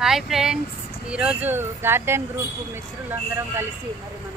Hi friends, ఈరోజు garden group మిత్రులందరం కలిసి మరి మన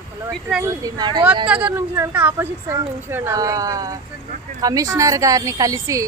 కమిషనర్ గారిని కలిసి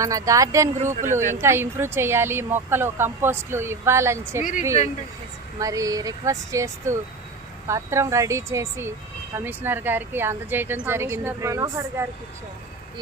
మన గార్డెన్ గ్రూపులు ఇంకా ఇంప్రూవ్ చేయాలి, మొక్కలు కంపోస్ట్లు ఇవ్వాలని చెప్పి మరి రిక్వెస్ట్ చేస్తూ పత్రం రెడీ చేసి కమిషనర్ గారికి అందజేయడం జరిగింది.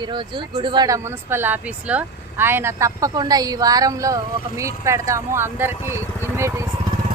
ఈరోజు గుడివాడ మున్సిపల్ ఆఫీస్లో ఆయన తప్పకుండా ఈ వారంలో ఒక మీట్ పెడతాము, అందరికీ ఇన్వైట్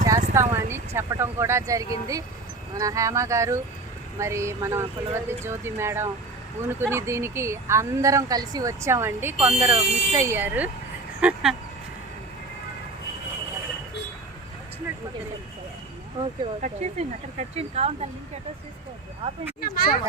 చేస్తామని చెప్పడం కూడా జరిగింది. మన హేమ గారు మరి మన పులవర్తి జ్యోతి మేడం ఊనుకుని దీనికి అందరం కలిసి వచ్చామండి. కొందరు మిస్ అయ్యారు.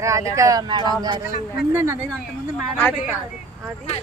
రాధిక మేడం గారు,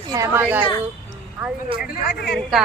హేమ గారు, ఇంకా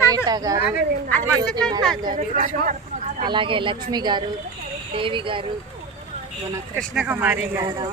రేటా గారు, అలాగే లక్ష్మి గారు, దేవి గారు, మన కృష్ణకుమారి మేడం,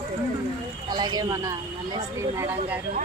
అలాగే మన మల్లేశ్వరి మేడం గారు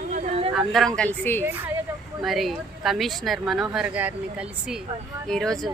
అందరం కలిసి మరి కమిషనర్ మనోహర్ గారిని కలిసి ఈరోజు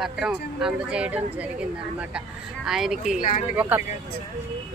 పత్రం అందజేయడం జరిగిందనమాట. ఆయనకి ఒక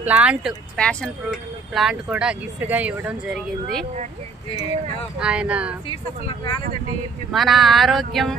ప్లాంట్, ప్యాషన్ ఫ్రూట్ ప్లాంట్ కూడా గిఫ్ట్గా ఇవ్వడం జరిగింది. ఆయన మన ఆరోగ్యం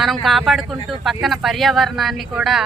మనం కాపాడుకుంటూ పక్కన పర్యావరణాన్ని కూడా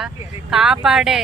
కాపాడే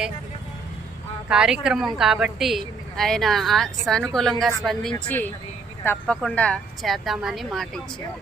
కార్యక్రమం కాబట్టి ఆయన సానుకూలంగా స్పందించి తప్పకుండా చేద్దామని మాట ఇచ్చారు.